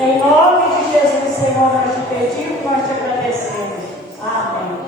Em nome de Jesus, Senhor, nós te pedimos, nós te agradecemos. Amém.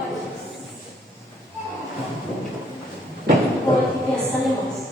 Estou aqui pensando, irmãos.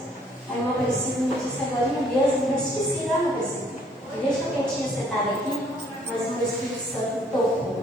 Aí o meu versículo me disse agora mesmo, eu esqueci lá no versículo. Eu deixo quietinha sentada aqui, mas o meu Espírito Santo tocou.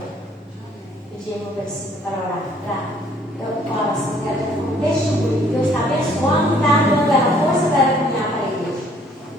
Pedi aí meu versículo para orar. Eu oro assim, quero deixa eu Deus está abençoando, está dando ela força para ela caminhar para a igreja.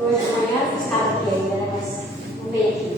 Hoje de manhã eu estava aqui ainda, né? Mas não veio aqui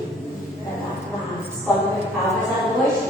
na escola dominical, mas à noite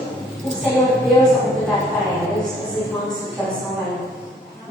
o Senhor deu essa oportunidade para ela. Eu disse, os irmãos do coração vai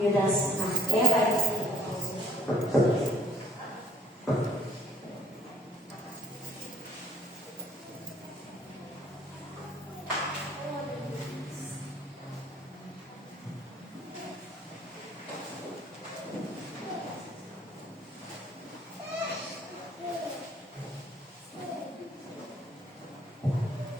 me dar assim, vai.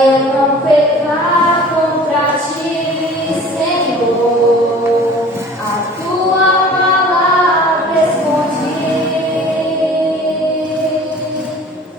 eu não pecar contra ti, Senhor. A tua palavra escondi,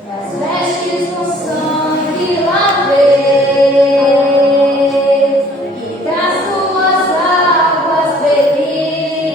as vestes no sangue lavei, e das tuas águas bebi,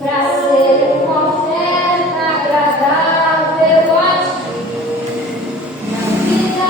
pra ser uma oferta agradável a ti. Na vida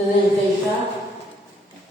Desejo deixar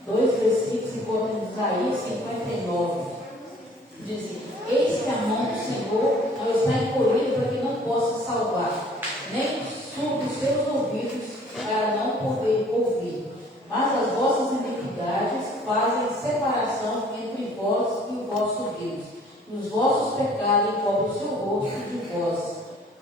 2 versículos que encontram em Isaías 59. Diz: eis que a mão do Senhor não está encolhida para que não possa salvar, nem surdo os seus ouvidos para não poder ouvir. Mas as vossas iniquidades fazem separação entre vós e o vosso Deus. E os vossos pecados encobrem o seu rosto de vós,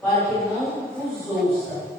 para que não vos ouça.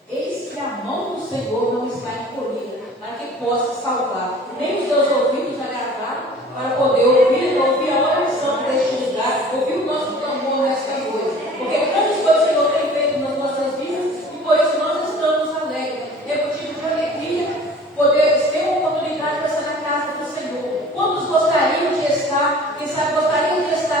Eis que a mão do Senhor não está encolhida para que possa salvar, nem os seus ouvidos agravados para poder ouvir a oração deste lugar, ouvir o nosso clamor nesta noite. Porque grandes coisas o Senhor tem feito nas nossas vidas e por isso nós estamos alegres. É motivo de alegria poder ter uma oportunidade para estar na casa do Senhor. Quantos gostariam de estar, quem sabe gostariam de estar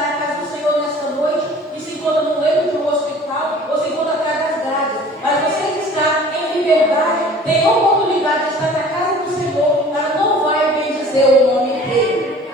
na casa do Senhor nesta noite e se encontra no leito de um hospital ou se encontra atrás das grades? Mas você que está em liberdade tem a oportunidade de estar na casa do Senhor, ela não vai bem dizer o nome dele.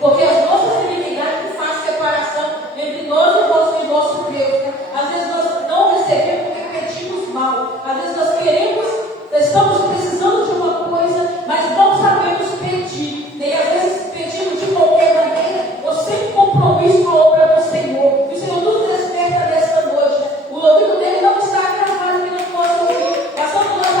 Porque as nossas iniquidades fazem separação entre nós e o nosso Deus. Às vezes nós não recebemos porque pedimos mal. Às vezes nós queremos, estamos precisando de uma coisa, mas não sabemos pedir. E às vezes pedimos de qualquer maneira, ou sem compromisso com a obra do Senhor. E o Senhor nos desperta nesta noite. O ouvido dele não está gravado que não possa ouvir. Bastamos nós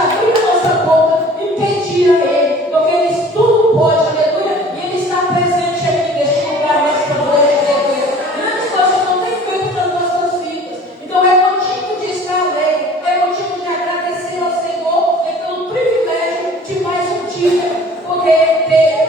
abrir a nossa boca e pedir a ele. Porque ele tudo pode, aleluia. E ele está presente aqui neste lugar, nesta noite, aleluia. Grandes coisas não tem feito nas nossas vidas. Então é motivo de estar alegre, é motivo de agradecer ao Senhor pelo privilégio de mais um dia poder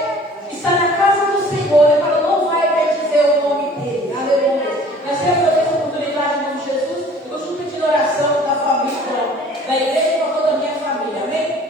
estar na casa do Senhor. E ela não vai bem dizer o nome dele, aleluia. Nós temos essa oportunidade em nome de Jesus. Eu estou pedindo oração da família, da igreja e por favor da minha família, amém?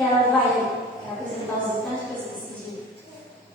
Ela vai apresentar os instantes que eu esqueci de.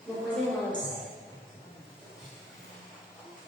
Depois ele não sei.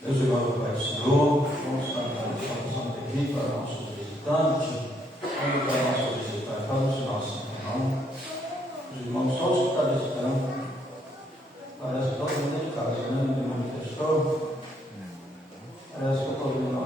Deus igual Pai do Senhor, vamos santo aqui para o nosso visitante, vamos para o nosso visitante, para o nosso irmão. Os irmãos só os que estão visitando, parece que todo mundo é de casa, né? Ninguém manifestou. Parece que eu estou vendo uma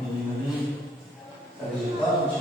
menina ali, está visitante.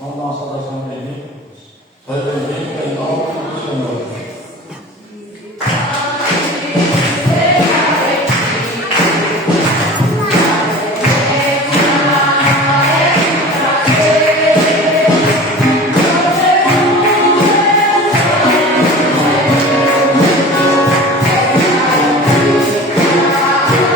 Vamos dar uma saudação para ele. Seja bem-vindo em nome do Senhor.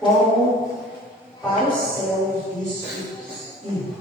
como para o céu vistos ir.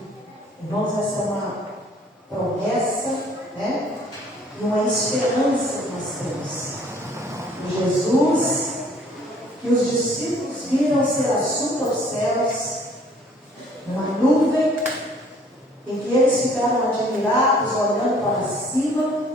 Irmãos, essa é uma promessa, né? E uma esperança que nós temos. O Jesus que os discípulos viram ser assunto aos céus, numa nuvem, em que eles ficaram admirados, olhando para cima,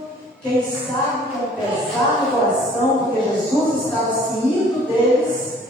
quem sabe com pesar no coração, porque Jesus estava se indo deles,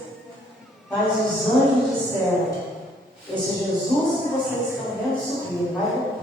mas os anjos disseram: esse Jesus que vocês estão vendo subir, vai voltar.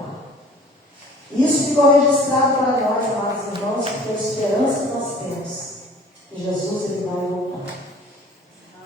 Isso ficou registrado para nós, amados irmãos, porque é a esperança que nós temos, que Jesus ele vai voltar.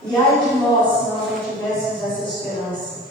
E ai de nós, se nós não tivéssemos essa esperança.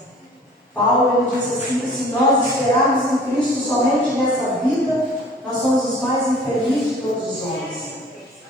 Paulo ele disse assim, que se nós esperarmos em Cristo somente nessa vida, nós somos os mais infelizes de todos os homens.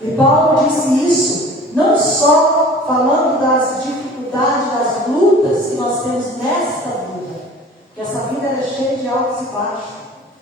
E Paulo disse isso, não só falando das dificuldades, das lutas que nós temos nesta vida, porque essa vida é cheia de altos e baixos.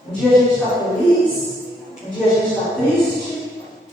Um dia a gente está feliz, um dia a gente está triste.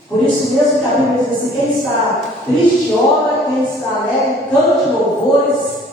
Por isso mesmo que a Bíblia diz assim, quem está triste ora, quem está alegre cante louvores,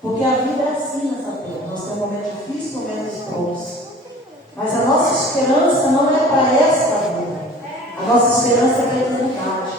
porque a vida é assim nessa terra. Nós temos momentos difíceis, momentos bons. Mas a nossa esperança não é para esta vida. A nossa esperança é para a eternidade.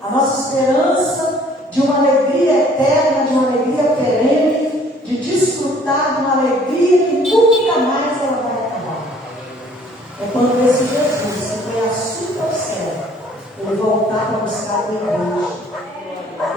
A nossa esperança de uma alegria eterna, de uma alegria perene, de desfrutar de uma alegria que nunca mais ela vai acabar. É quando esse Jesus, que foi assunto ao céu, ele voltar para buscar a igreja.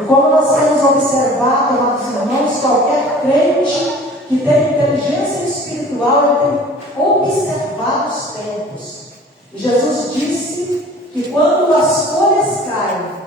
E como nós temos observado, amados irmãos, qualquer crente que tem inteligência espiritual, ele tem observado os tempos. E Jesus disse que quando as folhas caem,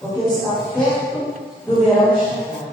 porque está perto do verão chegar.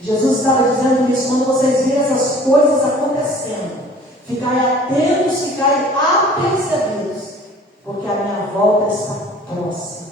Jesus estava dizendo isso, quando vocês virem essas coisas acontecendo, ficarem atentos, ficarem apercebidos, porque a minha volta está próxima.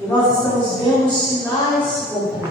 E nós estamos vendo os sinais se cumprir.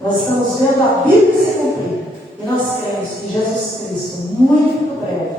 Nós estamos vendo a Bíblia se cumprir. E nós cremos que Jesus Cristo, muito breve,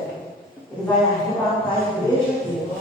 Ele vai arrebatar a igreja dele.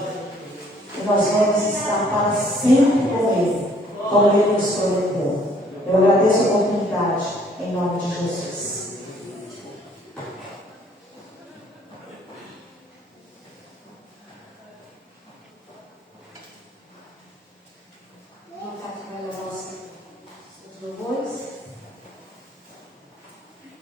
E nós vamos estar para sempre com Ele, como Ele nos prometeu. Eu agradeço a oportunidade, em nome de Jesus.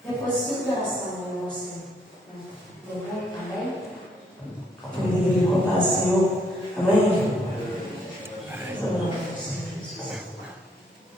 Depois, superação, irmãos. Levando também. Ele contar Senhor. Amém?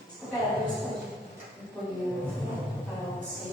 Os cooperadores podem recolher para você.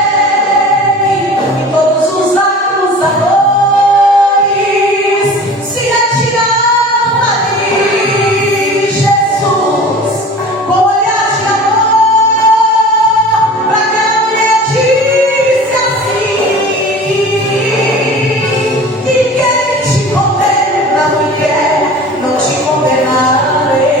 Não te condenarei.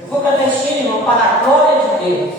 Eu vou cantar este hino para a glória de Deus.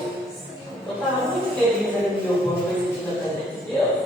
Eu estava muito feliz ali que eu fui sentindo a presença de Deus,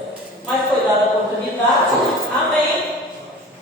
mas foi dada a oportunidade. Amém.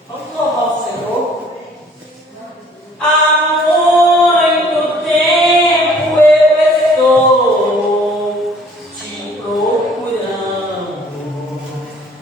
Vamos louvar o Senhor. Há muito tempo eu estou te procurando.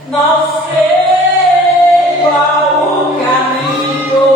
Não sei qual o caminho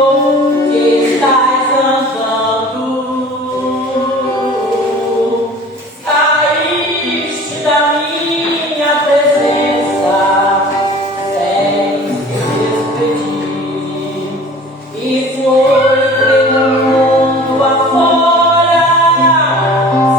que estás andando. Saíste da minha presença sem se despedir e foi pelo mundo afora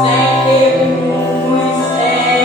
sem ter luz, sem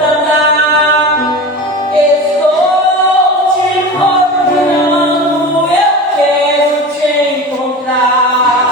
andar. Estou te procurando, eu quero te encontrar,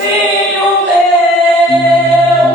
filho meu,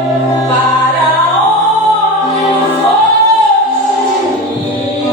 para onde foste de mim?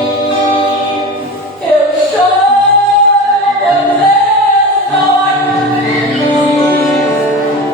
Eu choro,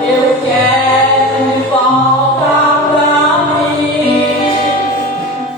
eu quero de volta pra mim.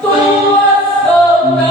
Tuas bocas,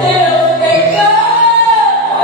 teus pecados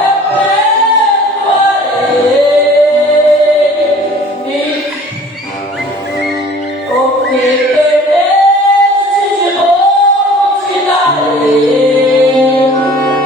eu perdoarei. O que perdeste de novo te darei,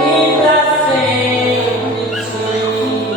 e pra sempre te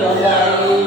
andarei.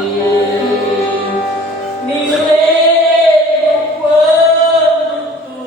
Me lembro quando tu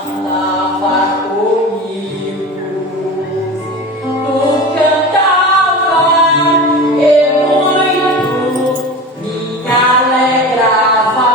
andava comigo, tu cantava e muito me alegrava.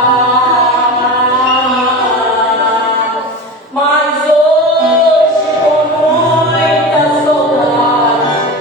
Mas hoje, com muita saudade,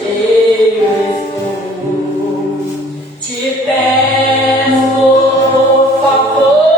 eu estou. Te peço, por favor,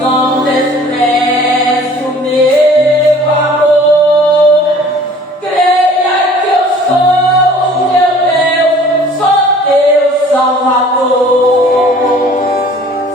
não despreze o meu amor. Creia que eu sou teu Deus, sou teu Salvador.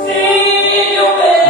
Filho meu,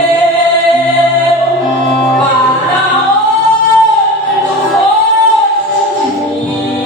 para onde tu foste de mim?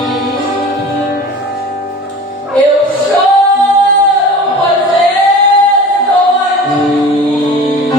Eu choro, pois estou aqui.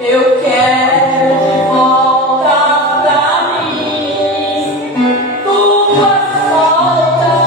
Eu quero de volta pra mim. Tuas faltas,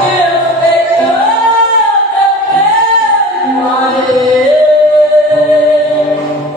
teus pecados eu perdoarei.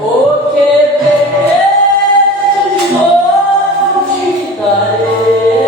O que perdeste de novo te darei,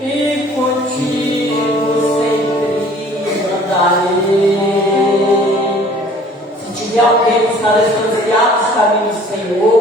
e contigo sempre andarei. Se tiver alguém que está distanciado dos caminhos do Senhor,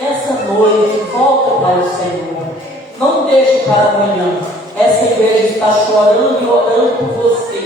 nessa noite, volta para o Senhor. Não deixe para amanhã. Essa igreja está chorando e orando por você.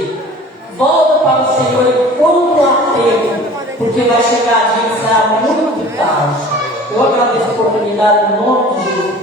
Volta para o Senhor enquanto há tempo, porque vai chegar dia que será muito tarde. Eu agradeço a oportunidade no nome de Jesus.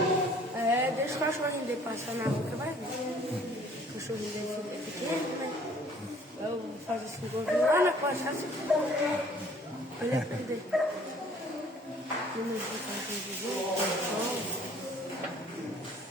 Deixa o cachorrinho dele passar na rua que vai ver. O cachorrinho dele é pequeno, né? Eu faço assim, vou vir lá na costa, assim. Olha pra ele. Eu não vou fazer de jeito,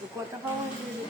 eu conto pra onde ele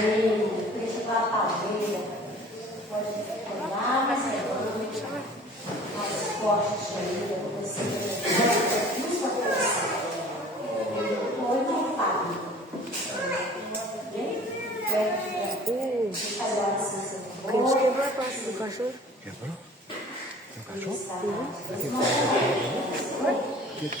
Beijo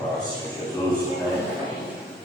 para o Senhor Jesus, né?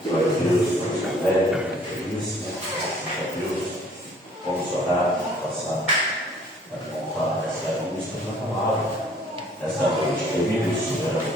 Glória a Deus, vamos alegre, feliz, né? A Deus, vamos orar, passar a honra essa ministra na palavra, essa noite, queridos,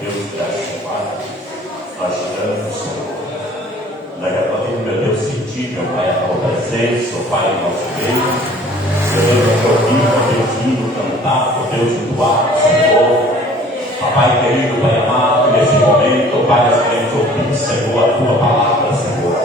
Deus, graças a Deus, nós chegamos, Senhor. Nós já podemos, meu Deus, sentir, meu Pai, a tua presença, o Pai, em nosso meio. Senhor, eu ouvir, meu Deus, hino, cantar, meu Deus, doar, Senhor. Papai querido, Pai amado, nesse momento, Pai, nós queremos ouvir, Senhor, a tua palavra, Senhor.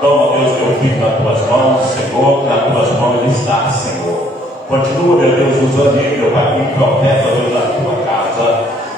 Toma, Deus, meu filho nas tuas mãos, Senhor, nas tuas mãos ele está, Senhor. Continua, meu Deus, usando ele, meu Pai, como profeta, Deus, na tua casa.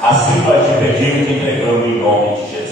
Assim nós te pedimos e te entregamos em nome de Jesus.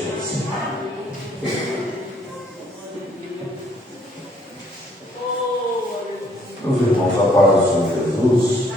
Meus irmãos, a paz do Senhor Jesus,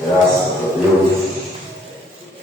graças a Deus,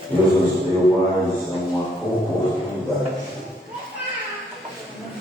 Deus nos deu mais uma oportunidade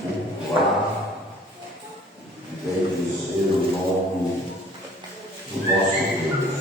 de cultuar e bendizer o nome do nosso Deus.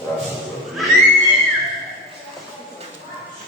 Graças a Deus,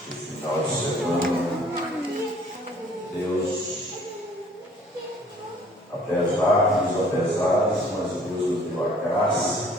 este final de semana, Deus, apesar dos apesares, mas Deus nos deu a graça.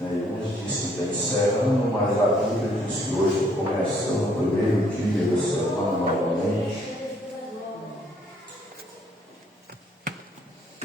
Uns dizem que está encerrando, mas a Bíblia diz que hoje está começando o primeiro dia da semana novamente.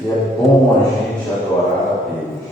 E é bom a gente adorar a Deus.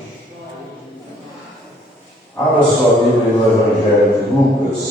Abra sua Bíblia no Evangelho de Lucas,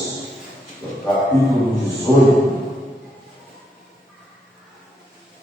capítulo 18,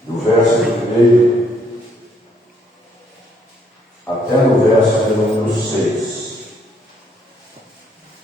do verso 1 até no verso de número 6.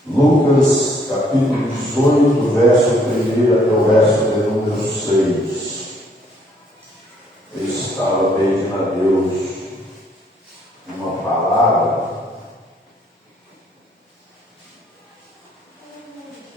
Lucas, capítulo 18, do verso 1 até o verso de número 6. Eu estava pedindo a Deus uma palavra.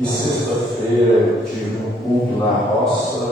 E sexta-feira eu tive um culto na roça.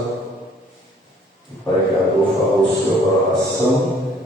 O pregador falou sobre oração.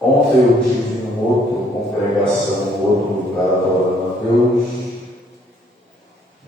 Ontem eu tive em outra congregação, em outro lugar, adorando a Deus.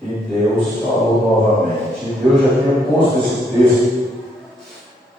E Deus falou novamente. E eu já tinha posto esse texto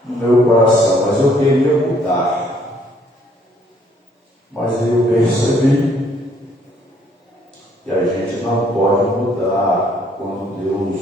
no meu coração, mas eu queria mudar. Mas eu percebi que a gente não pode mudar quando Deus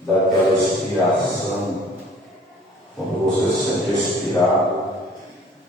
dá aquela inspiração, quando você se sente inspirado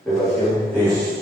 pelo aquele texto.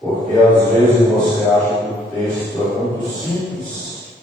Porque às vezes você acha que o texto é muito simples,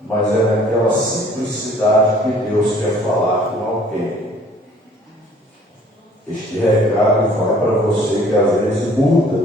mas é naquela simplicidade que Deus quer falar com alguém. Este recado vai para você que às vezes muda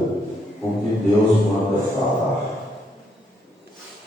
o que Deus manda falar.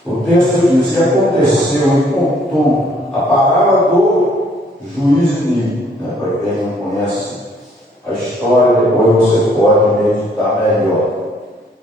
O texto diz que aconteceu e contou a parábola do juiz Nínive, né? Para quem não conhece a história, depois você pode meditar melhor.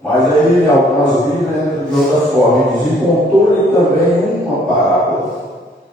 Mas aí em algumas Bíblias entra de outra forma, e diz: e contou-lhe também uma parábola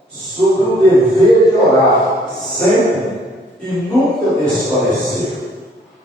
sobre o dever de orar sempre e nunca desfalecer,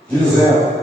dizendo: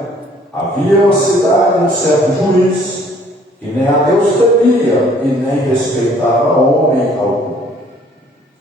havia uma cidade, um certo juiz, que nem a Deus temia e nem respeitava homem algum.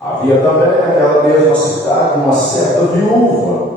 Havia também naquela mesma cidade uma certa viúva,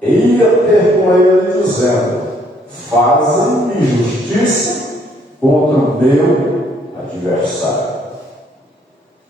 e ia ter com ele dizendo: faze-me justiça contra o meu adversário.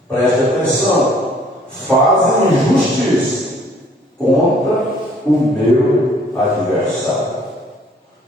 Preste atenção: faze-me justiça contra o meu adversário.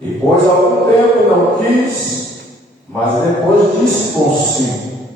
E depois algum tempo não quis, mas depois disse consigo: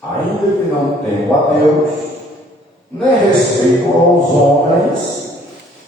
ainda que não temo a Deus, nem respeito aos homens,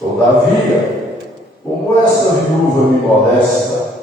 todavia, como essa viúva me molesta,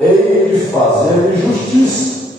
hei de fazer-lhe justiça,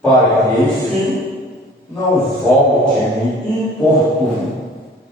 para que, enfim, não volte e me importune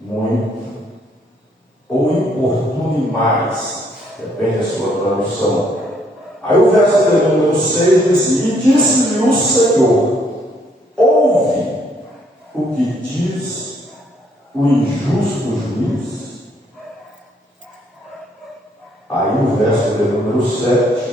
muito, ou importune mais, depende da sua tradução. Aí o verso de número 6 diz: e disse-lhe o Senhor: ouve o que diz o injusto juiz. o verso de número 7.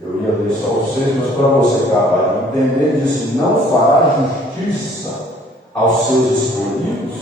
Eu ia ler só o 6, mas para você acabar de entender, diz: não fará justiça aos seus escolhidos,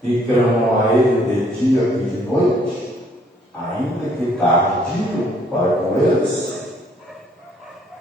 que clamam a ele de dia e de noite, ainda que tardio para com eles.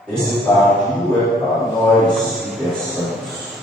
Esse tardio é para nós que pensamos,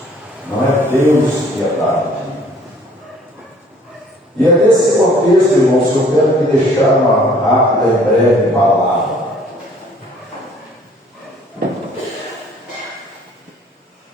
não é Deus que é tardio. E é nesse contexto, irmãos, que eu quero te deixar uma rápida e breve palavra.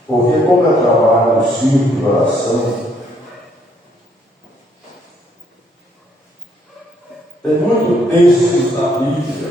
Porque como eu trabalho no círculo de oração, tem muitos textos da Bíblia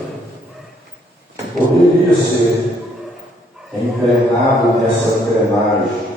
que poderia ser engrenado nessa engrenagem.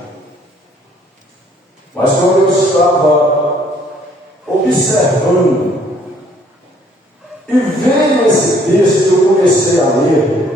Mas quando eu estava observando e vendo esse texto, eu comecei a ler.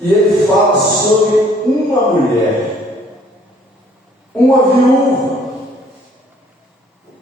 E ele fala sobre uma mulher, uma viúva,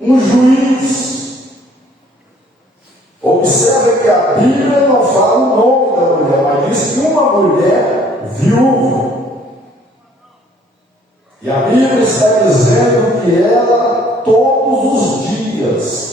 um juiz. Observe que a Bíblia não fala o nome da mulher, mas diz que uma mulher viúva. E a Bíblia está dizendo que ela todos os dias.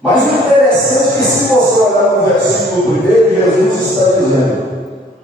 Mas o interessante é que, se você olhar no versículo 1, Jesus está dizendo: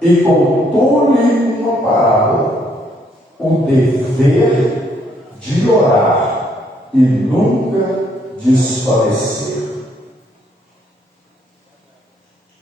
e contou-lhe uma parábola, o dever de orar e nunca desfalecer.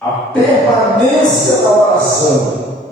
A permanência da oração,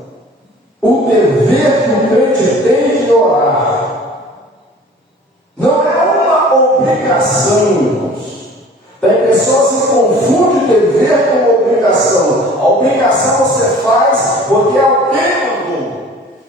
o dever que o crente tem de orar, não é uma obrigação, irmãos. Tem pessoas que confundem dever com obrigação. A obrigação você faz porque alguém mandou.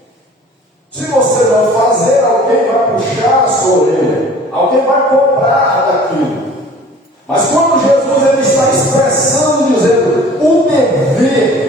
Se você não fazer, alguém vai puxar a sua orelha, alguém vai cobrar daquilo. Mas quando Jesus ele está expressando, dizendo o dever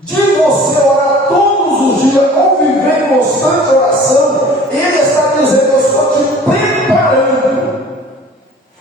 de você orar todos os dias, ou viver em constante oração, ele está dizendo: eu estou te preparando,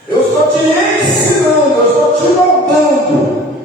eu estou te ensinando, eu estou te moldando,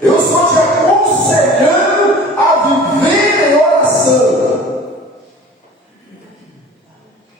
eu estou te aconselhando a viver em oração.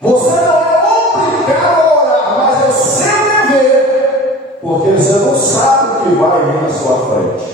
Você não é obrigado a orar, mas é o seu dever, porque você não sabe o que vai vir na sua frente.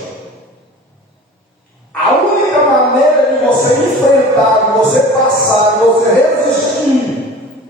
A única maneira de você enfrentar, de você passar, de você resistir,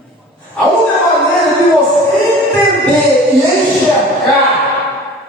a única maneira de você entender e enxergar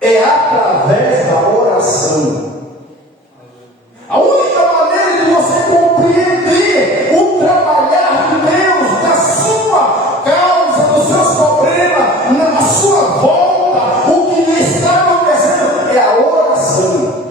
é através da oração. A única maneira de você compreender o trabalhar de Deus na sua causa, nos seus problemas, na sua volta, o que está acontecendo é a oração.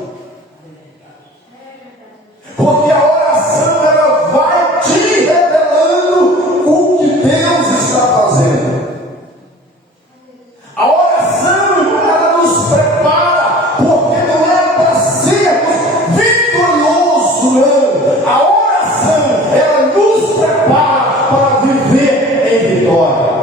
Porque a oração ela vai te revelando o que Deus está fazendo. A oração ela nos prepara, porque não é para sermos vitoriosos, não. A oração ela nos prepara para viver em vitória.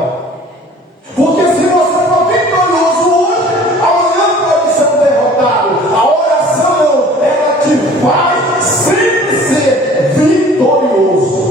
Porque se você for vitorioso hoje, amanhã pode ser um derrotado. A oração não, ela te faz sempre ser vitorioso.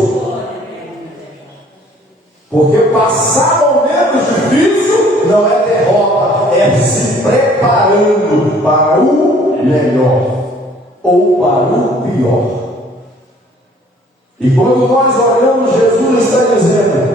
Porque passar momentos difíceis não é derrota, é se preparando para o melhor ou para o pior. E quando nós oramos, Jesus está dizendo: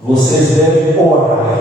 vocês devem orar.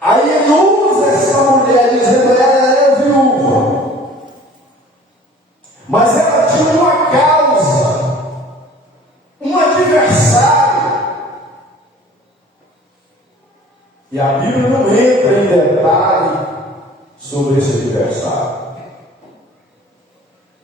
Aí ele usa essa mulher dizendo: ela é viúva, mas ela tinha uma causa, um adversário. E a Bíblia não entra em detalhe sobre esse adversário.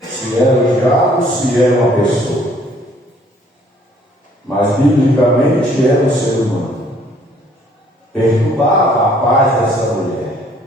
Se era o diabo, se era uma pessoa. Mas biblicamente era um ser humano. Perturbava a paz dessa mulher.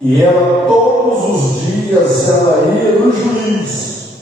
E ela todos os dias ela ia no juiz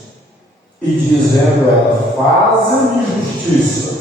e dizendo a ela: faze-me justiça.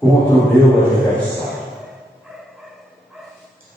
contra o meu adversário.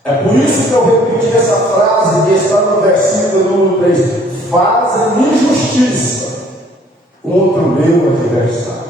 É por isso que eu repeti essa frase que está no versículo número 3. Fazem injustiça contra o meu adversário.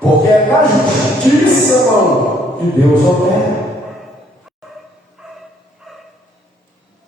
Porque é na justiça, irmão, que Deus opera.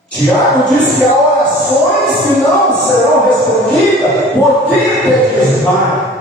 Tiago diz que há orações que não serão respondidas por quem pedis mais.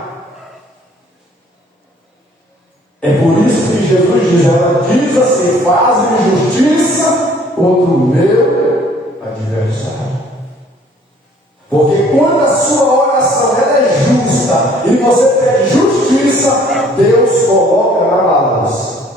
É por isso que Jesus diz, ela diz assim, fazem justiça contra o meu adversário. Porque quando a sua oração ela é justa e você pede justiça, Deus coloca na balança.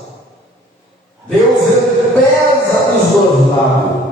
Deus ele pesa dos dois lados.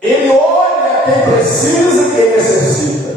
Ele olha quem precisa e quem necessita.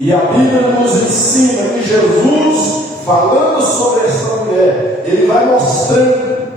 E a Bíblia nos ensina que Jesus, falando sobre essa mulher, ele vai mostrando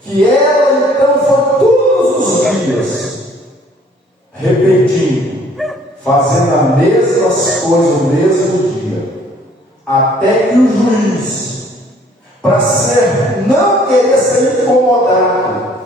que ela então foi todos os dias repetindo, fazendo as mesmas coisas no mesmo dia, até que o juiz, para não querer ser incomodado,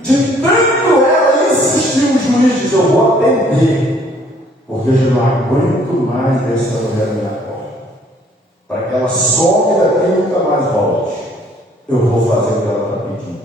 de tanto ela insistiu, o juiz diz, eu vou atender, porque eu já não aguento mais dessa mulher na minha porta, para que ela some daqui e nunca mais volte, eu vou fazer o que ela está pedindo.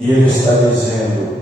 E ele está dizendo,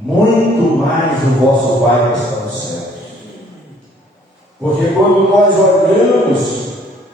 muito mais o vosso Pai que está nos céus. Porque quando nós olhamos,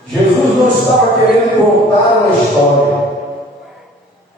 Jesus não estava querendo contar uma história.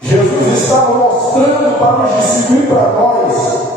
Jesus estava mostrando para os discípulos e para nós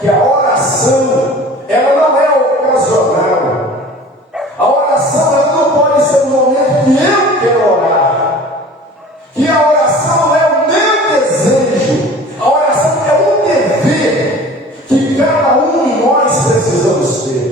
que a oração, ela não é ocasional. A oração, ela não pode ser um momento que eu quero orar. Que a oração é o meu desejo. A oração é um dever que cada um de nós precisamos ter.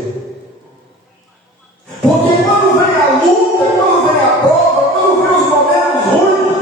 Porque quando vem a luta, quando vem a prova, quando vem os momentos ruins,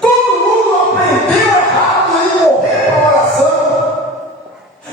todo mundo aprendeu errado em morrer para a oração.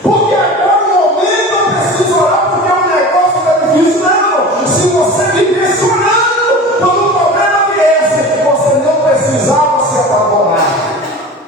Porque agora no momento eu preciso orar porque o negócio está difícil. Não, se você vivesse orando, quando o problema viesse, você não precisava se apavorar.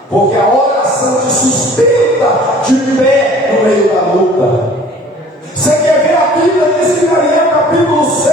Porque a oração te sustenta de pé no meio da luta. Você quer ver a Bíblia? Diz que Daniel capítulo 6,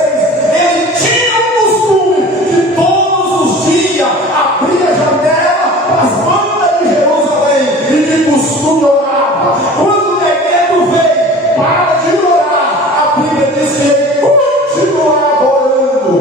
ele tinha o costume de todos os dias abrir a janela para as bandas de Jerusalém e de costume orava. Quando o decreto veio, para de orar, a Bíblia diz que ele continuava orando.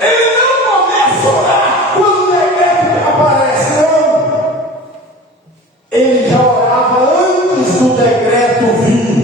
Ele não começa a orar quando o decreto aparece, não. Ele já orava antes do decreto vir.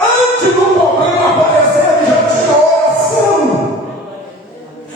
Antes do problema aparecer, ele já tinha oração.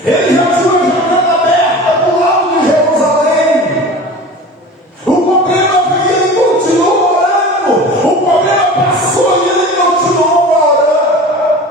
Ele já tinha uma janela aberta para o lado de Jerusalém. O problema veio e ele continuou orando. O problema passou e ele continuou a orar.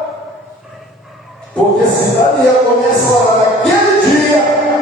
Porque se Daniel começa a orar naquele dia,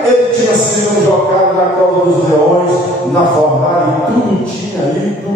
ele tinha sido jogado na cova dos leões, na fornalha, e tudo tinha ido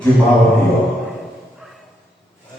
de mal a pior.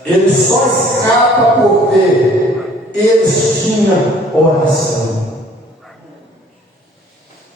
Ele só escapa porque eles tinham oração.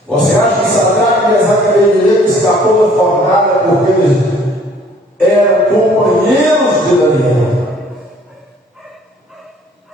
Você acha que Sadraque, Mesaque e Abednego escapou da fornalha porque eles eram companheiros de Daniel?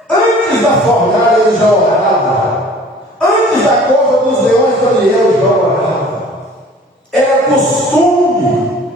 Antes da fornalha ele já orava. Antes da cova dos leões, Daniel já orava. Era costume.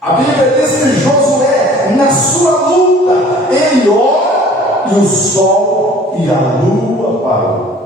A Bíblia diz que Josué, na sua luta, ele ora e o sol e a lua param.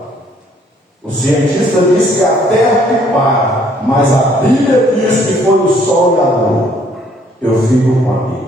O cientista diz que a terra para, mas a Bíblia diz que foi o sol e a lua. Eu fico com a Bíblia.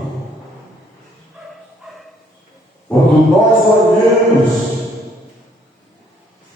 Quando nós olhamos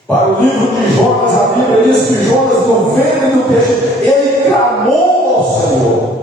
para o livro de Jonas, a Bíblia diz que Jonas, no ventre do peixe, ele clamou ao Senhor.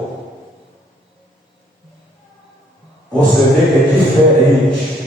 Você vê que é diferente.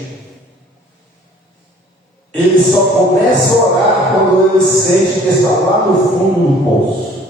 Ele só começa a orar quando ele sente que está lá no fundo do poço.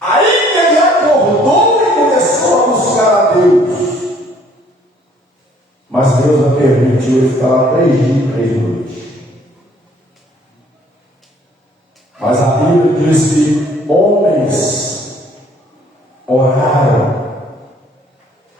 Aí que ele acordou e começou a buscar a Deus. permitiu ele ficar lá 3 dias e 3 noites. Mas a Bíblia diz que homens oraram.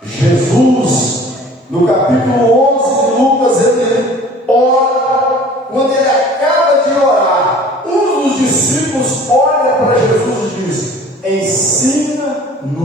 Jesus, no capítulo 11 de Lucas, ele ora. Quando ele acaba de orar, um dos discípulos olha para Jesus e diz: ensina-nos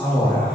a orar.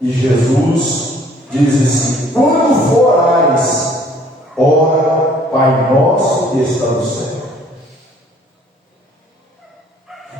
E Jesus diz assim: quando for orais, ora, Pai nosso que está no céu.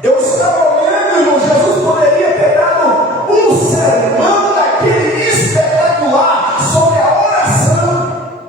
Eu estava olhando, irmão, Jesus poderia ter dado um sermão daquele espetacular sobre a oração,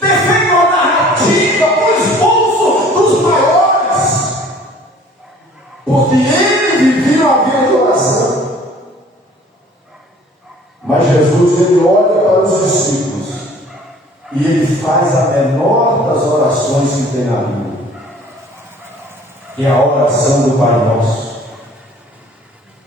ter feito uma narrativa, um esboço dos maiores, porque ele vivia uma vida de oração. Mas Jesus, ele olha para os discípulos e ele faz a menor das orações que tem na Bíblia, que é a oração do Pai Nosso.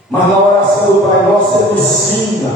Mas na oração do Pai Nosso ele ensina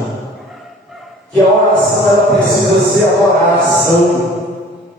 que a oração ela precisa ser a oração,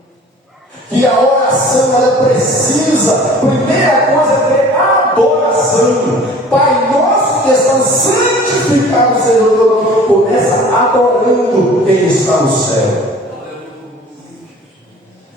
que a oração ela precisa, primeira coisa, ter adoração. Pai Nosso que está santificado seja o teu nome. Começa adorando quem está no céu.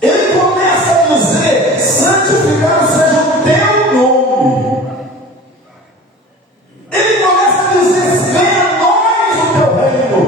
Ele começa a dizer: santificado seja o teu nome. Ele começa a dizer: venha a nós o teu reino.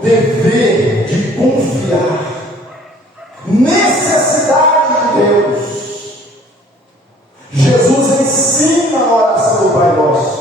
Dever de confiar, necessidade de Deus. Jesus ensina a oração do Pai Nosso.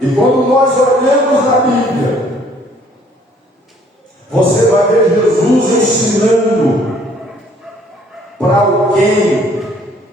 E quando nós olhamos na Bíblia, você vai ver Jesus ensinando para alguém,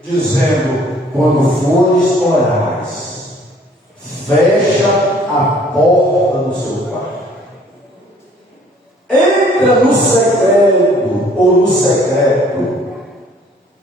dizendo: quando fores orares, fecha a porta do seu quarto, entra no secreto ou no secreto,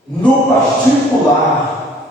no particular,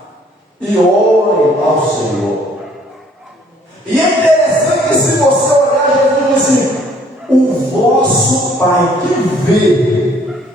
e ore ao Senhor. E é interessante que, se você olhar, Jesus diz assim: o vosso Pai que vê,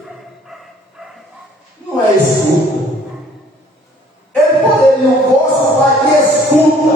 não é escuta. Ele poderia: o vosso Pai que escuta.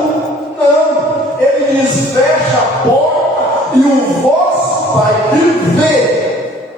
Não, ele diz: fecha a porta, e o vosso Pai que vê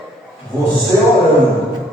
você orando,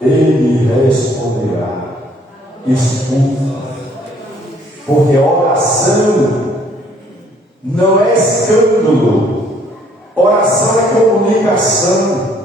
ele responderá. Escuta. Porque oração não é escândalo, oração é comunicação.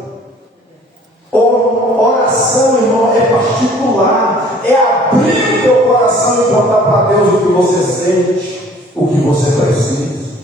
Oração, irmão, é particular, é abrir o teu coração e contar para Deus o que você sente, o que você precisa.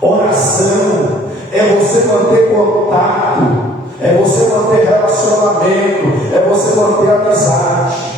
Oração é você manter contato, é você manter relacionamento, é você manter amizade.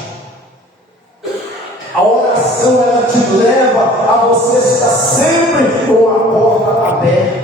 A oração, ela te leva a você estar sempre com a porta aberta.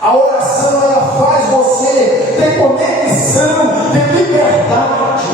A oração, ela faz você ter conexão, ter liberdade.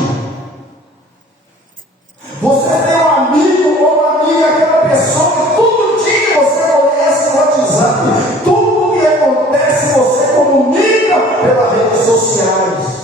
Você tem um amigo ou uma amiga, aquela pessoa que todo dia você conhece no WhatsApp, tudo que acontece você comunica pelas redes sociais.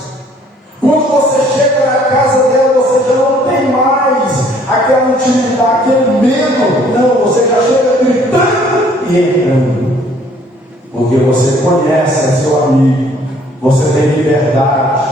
Quando você chega na casa dela, você já não tem mais aquela intimidade, aquele medo. Não, você já chega gritando e entrando. Porque você conhece, é seu amigo, você tem liberdade.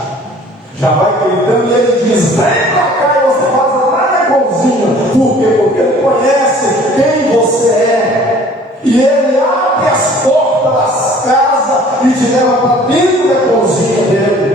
Já vai gritando e ele diz: vem pra cá, e você faz lá na cozinha. Por quê? Porque ele conhece quem você é. E ele abre as portas das casas e te leva para dentro da cozinha dele.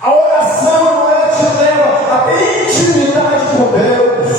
A oração, ela te leva a ter intimidade com Deus,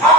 a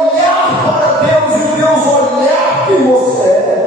olhar para Deus e Deus olhar quem você é.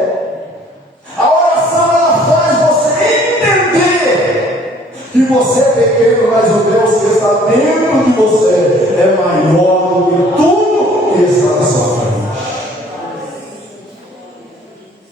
A oração, ela faz você entender que você é pequeno, mas o Deus que está dentro de você é maior do que tudo que está na sua frente.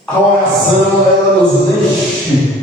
A oração, ela nos enche.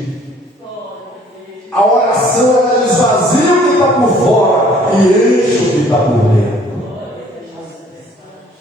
A oração, ela esvazia o que está por fora e enche o que está por dentro.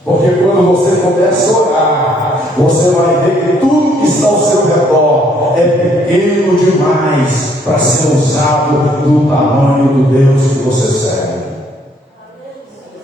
Porque quando você começa a orar, você vai ver que tudo que está ao seu redor é pequeno demais para ser usado do tamanho do Deus que você serve.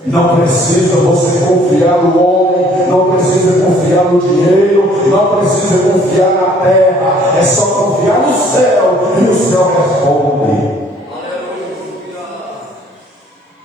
Não precisa você confiar no homem, não precisa confiar no dinheiro, não precisa confiar na terra, é só confiar no céu e o céu responde.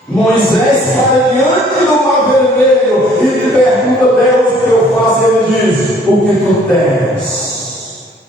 Moisés está diante do mar vermelho e lhe pergunta a Deus o que eu faço, e ele diz: o que tu tens?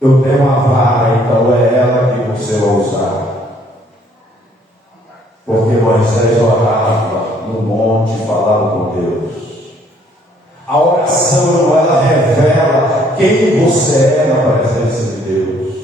Eu tenho uma vara, então é ela que você vai usar. Porque Moisés orava no monte e falava com Deus. A oração, ela revela quem você é na presença de Deus,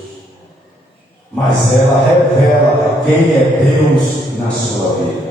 mas ela revela quem é Deus na sua vida.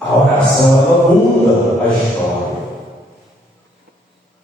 A oração, ela muda a história.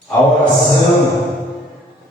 A oração,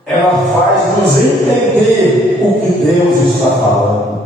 ela faz nos entender o que Deus está falando.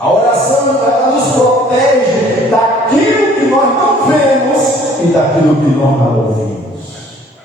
A oração, ela nos protege daquilo que nós não vemos e daquilo que nós não ouvimos.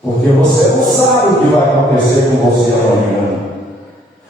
Porque você não sabe o que vai acontecer com você amanhã.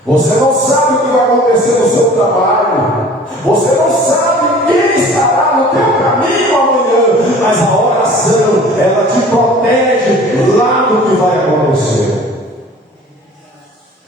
Você não sabe o que vai acontecer no seu trabalho. Você não sabe quem estará no teu caminho amanhã. Mas a oração, ela te protege lá do que vai acontecer.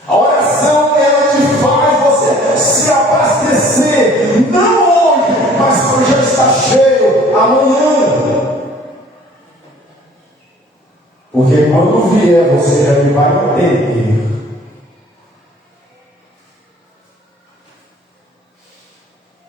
A oração, ela te faz você se abastecer, não hoje, mas quando já está cheio, amanhã. Porque quando vier, você já vai entender.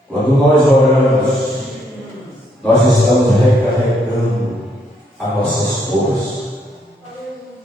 Quando nós oramos, nós estamos recarregando as nossas forças.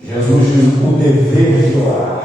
Jesus diz o dever de orar.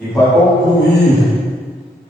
E para concluir,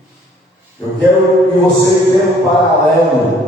eu quero que você tenha um paralelo.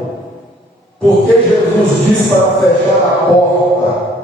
Porque Jesus disse para fechar a porta,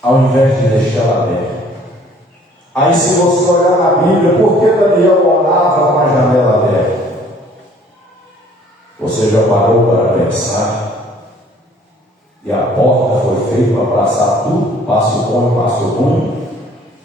ao invés de deixá-la aberta. Aí, se você olhar na Bíblia, por que Daniel orava com a janela aberta? Você já parou para pensar? E a porta foi feita para passar tudo, passa o bom e passa o ruim,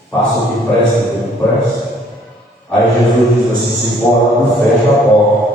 passa o que presta e o que não presta. Aí Jesus diz assim: se for não fecha a porta.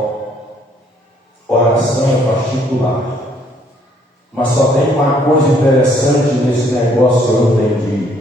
Oração é particular. Mas só tem uma coisa interessante nesse negócio que eu entendi.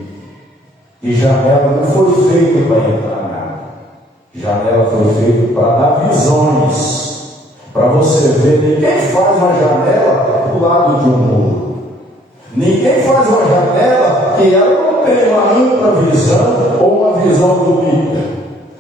E janela não foi feita para entrar nada. Janela foi feita para dar visões. Para você ver, ninguém faz uma janela do lado de um muro. Ninguém faz uma janela que ela não tem uma ampla visão ou uma visão bonita.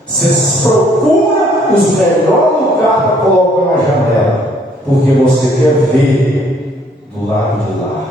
Você procura os melhores lugares para colocar uma janela, porque você quer ver do lado de lá.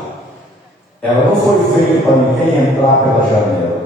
Ela não foi feita para ninguém entrar pela janela.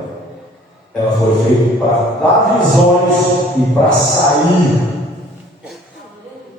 Ela foi feita para dar visões e para sair.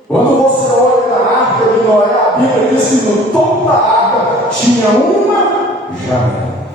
Quando você olha na arca de Noé, a Bíblia diz que no topo da arca tinha uma janela.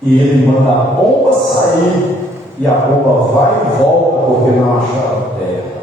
E ele manda a pomba sair, e a pomba vai e volta porque não achava terra.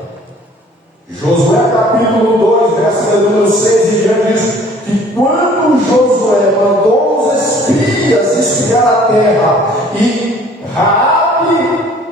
Josué capítulo 2, verso número 6 e diante diz que quando Josué mandou os espias espiar a terra, e Raabe,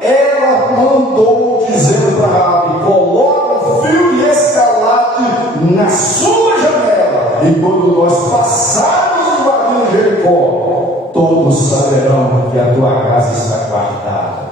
ela mandou dizendo para Raabe: coloca um fio de escarlate na sua janela, e quando nós passarmos o vale de Jericó, todos saberão que a tua casa está guardada.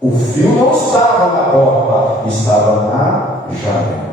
O fio não estava na porta, estava na janela.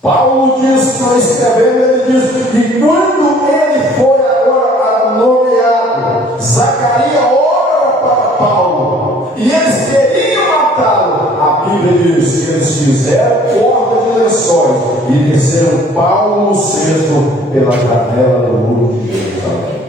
Paulo diz, que escrevendo, ele diz que quando ele foi agora nomeado, Zacarias ora para Paulo, e eles queriam matá-lo. A Bíblia diz que eles fizeram corda de lençóis e desceram Paulo no cesto pela janela do muro de Jerusalém.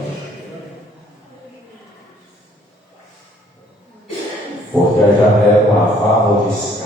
Porque a janela é uma válvula de escape.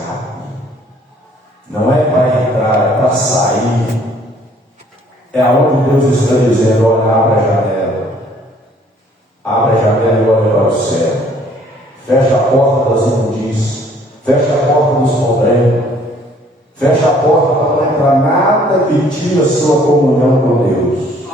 Não é para entrar, é para sair. É aonde Deus está dizendo: olha, abre a janela. Abre a janela e olha para o céu. Fecha a porta das imundícias. Fecha a porta dos problemas. Fecha a porta para não entrar nada que tire a sua comunhão com Deus.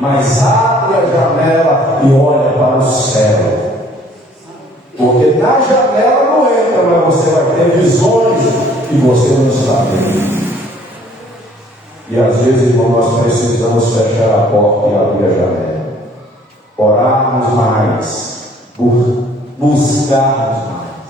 Mas abre a janela e olha para o céu. Porque na janela não entra, mas você vai ter visões que você não está vendo. E às vezes, irmão, nós precisamos fechar a porta e abrir a janela. Orarmos mais, buscarmos mais,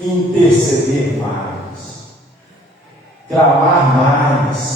interceder mais, clamar mais.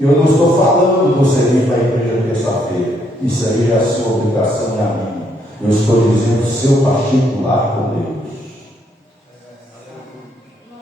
Eu não estou falando do serviço da igreja terça-feira. Isso aí é a sua obrigação e a minha. Eu estou dizendo o seu particular com Deus.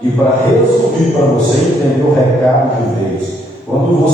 E para resumir, para você entender o recado de vez, todo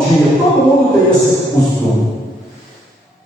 dia, todo mundo tem esse costume.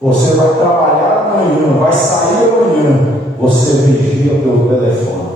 Você vai trabalhar amanhã, vai sair amanhã, você vigia o teu telefone.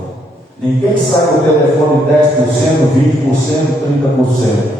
Ninguém sai do telefone 10%, 20%, 30%.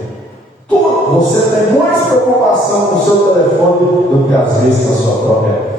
Você tem mais preocupação com o seu telefone do que às vezes com a sua própria casa.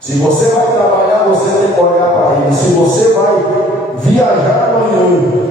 Se você vai trabalhar, você tem que olhar para ele. Se você vai viajar amanhã,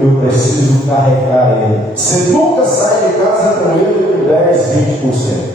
eu preciso carregar ele. Você nunca sai de casa com ele com 10%, 20%.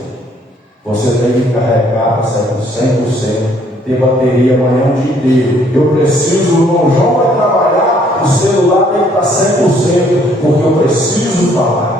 Você tem que carregar para sair com 100%, ter bateria amanhã o dia inteiro. Eu preciso, o irmão João vai trabalhar, o celular tem que estar 100%, porque eu preciso falar.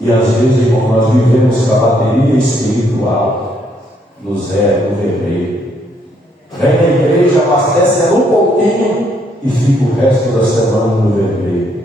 E às vezes, irmão, nós vivemos com a bateria espiritual no zero, no vermelho. Vem na igreja, abastece um pouquinho e fica o resto da semana no vermelho.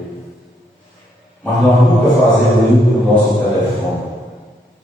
Mas nós nunca fazemos isso no nosso telefone.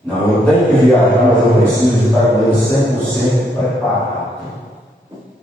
Não, eu tenho que viajar, mas eu preciso de estar com ele 100% preparado.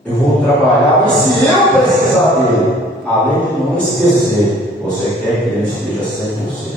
Eu vou trabalhar, e se eu precisar dele, além de não esquecer, você quer que ele esteja 100%.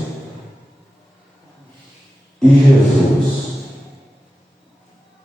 E Jesus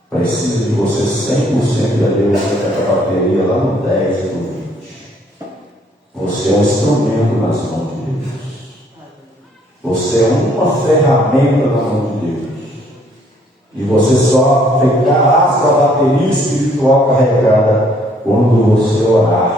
precisa de você 100% de Deus, a bateria lá no 10 e no 20. Você é um instrumento nas mãos de Deus. Você é uma ferramenta na mão de Deus. E você só pegará a sua bateria espiritual carregada quando você orar,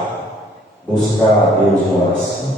buscar a Deus na oração.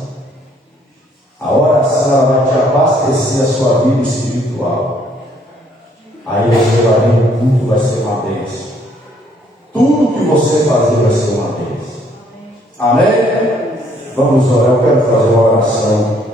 A oração vai te abastecer a sua vida espiritual. Aí você vai ver que tudo vai ser uma bênção. Tudo que você fazer vai ser uma bênção. Amém? Vamos orar. Eu quero fazer uma oração.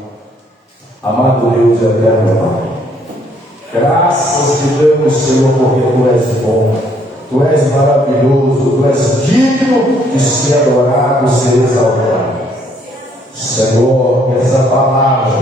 Amado Deus eterno Pai, graças te damos, Senhor, porque Tu és bom, Tu és maravilhoso, Tu és digno de ser adorado, ser exaltado. Senhor, que essa palavra,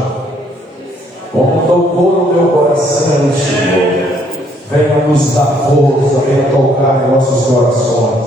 como tocou no meu coração, Senhor, venha nos dar força, venha tocar em nossos corações,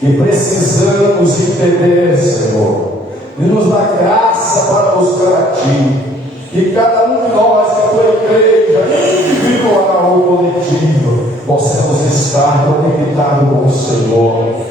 que precisamos entender, Senhor, e nos dá graça para buscar a Ti. Que cada um de nós, que a tua igreja, individual ou coletiva, possamos estar conectados com o Senhor.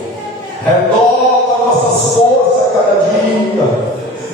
Renova nossas forças cada dia.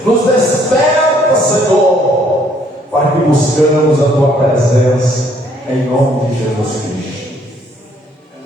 Nos desperta, Senhor, para que buscamos a tua presença, em nome de Jesus Cristo.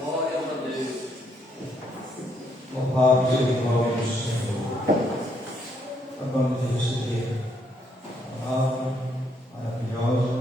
Glória a Deus. Louvado seja o nome do Senhor. Acabamos de receber a palavra maravilhosa,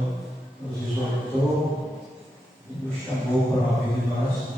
nos exortou e nos chamou para uma vida de oração.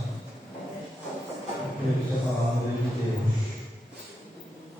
Eu creio que essa palavra é de Deus.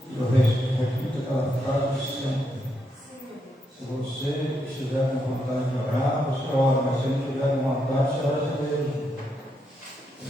E eu repito aquela frase sempre. Se você estiver com vontade de orar, você ora, mas se não tiver com vontade, você ora a si mesmo.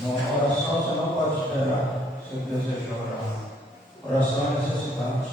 Não, oração você não pode esperar, se você deseja orar. Oração é necessidade.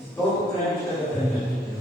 E todo crente é dependente de Deus.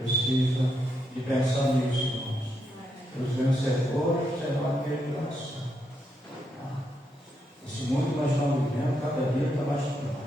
Precisa de pensar nisso, irmãos. Os vencedores serão aquele de oração. Esse mundo que nós estamos vivendo, cada dia está mais pior.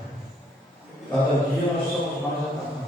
Cada dia nós somos mais atacados.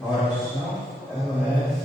A oração, ela é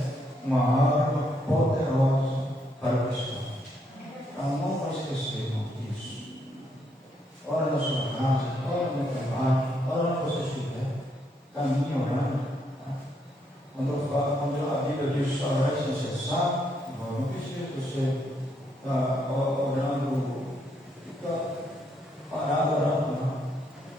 uma arma poderosa para o cristão. Ela não vai esquecer, irmão, disso. Ora na sua casa, ora no trabalho, ora onde você estiver. Caminhe orando. Quando a Bíblia diz orar sem cessar, não precisa você estar orando, ficar parado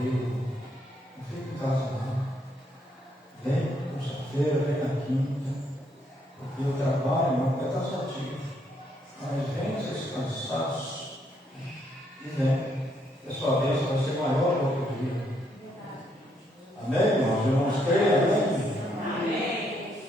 tranquilo. Não fica em casa não. Vem terça-feira, vem na quinta, porque o trabalho é cansativo. Mas vem esses cansaços e vem. A sua vez vai ser maior do que o dia. Amém, irmãos? Irmãos, creem, amém?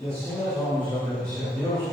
E assim nós vamos agradecer a Deus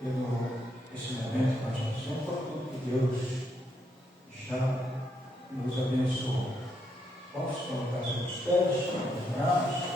pelo esse momento que nós estamos sendo, por tudo que Deus já nos abençoou. Vamos colocar sobre os pés, sobre os braços.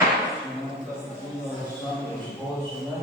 O Senhor está pedindo a oração do esposo, né?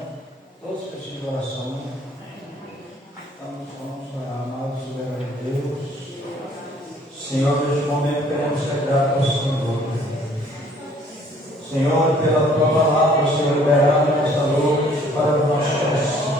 Todos precisam de oração, né? Vamos orar, amado soberano Deus. Senhor, neste momento queremos ser gratos ao Senhor. Senhor, pela tua palavra, Senhor, liberada nesta noite para o nosso coração.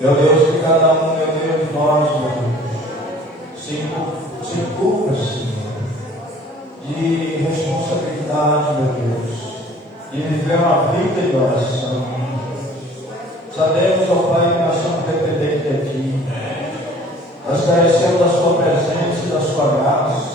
Meu Deus, que cada um, meu Deus, de nós, meu Deus, se culpa, Senhor, de responsabilidade, meu Deus, de viver uma vida de oração. Sabemos, ó Pai, que nós somos dependentes de Ti. Nós carecemos da Sua presença e da Sua graça.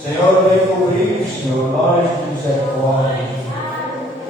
Senhor, vem cobrir, Senhor, nós de misericórdia.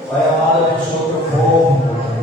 Pai amado, abençoa o teu povo, meu Deus.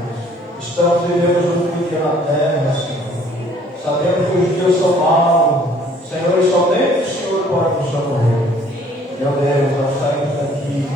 Estamos vivendo um dia na terra, Senhor. Sabemos que os dias são maus, Senhor, e somente o Senhor pode nos socorrer. Meu Deus, nós saímos daqui.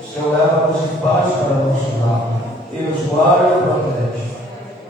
O Senhor leva-nos em paz para o nosso lar e nos guarda e protege.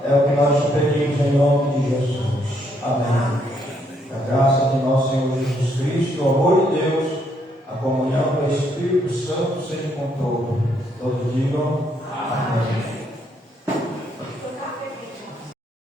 É o que nós te pedimos em nome de Jesus. Amém. A graça de nosso Senhor Jesus Cristo, o amor de Deus, a comunhão do Espírito Santo seja com todos. Todos digam amém.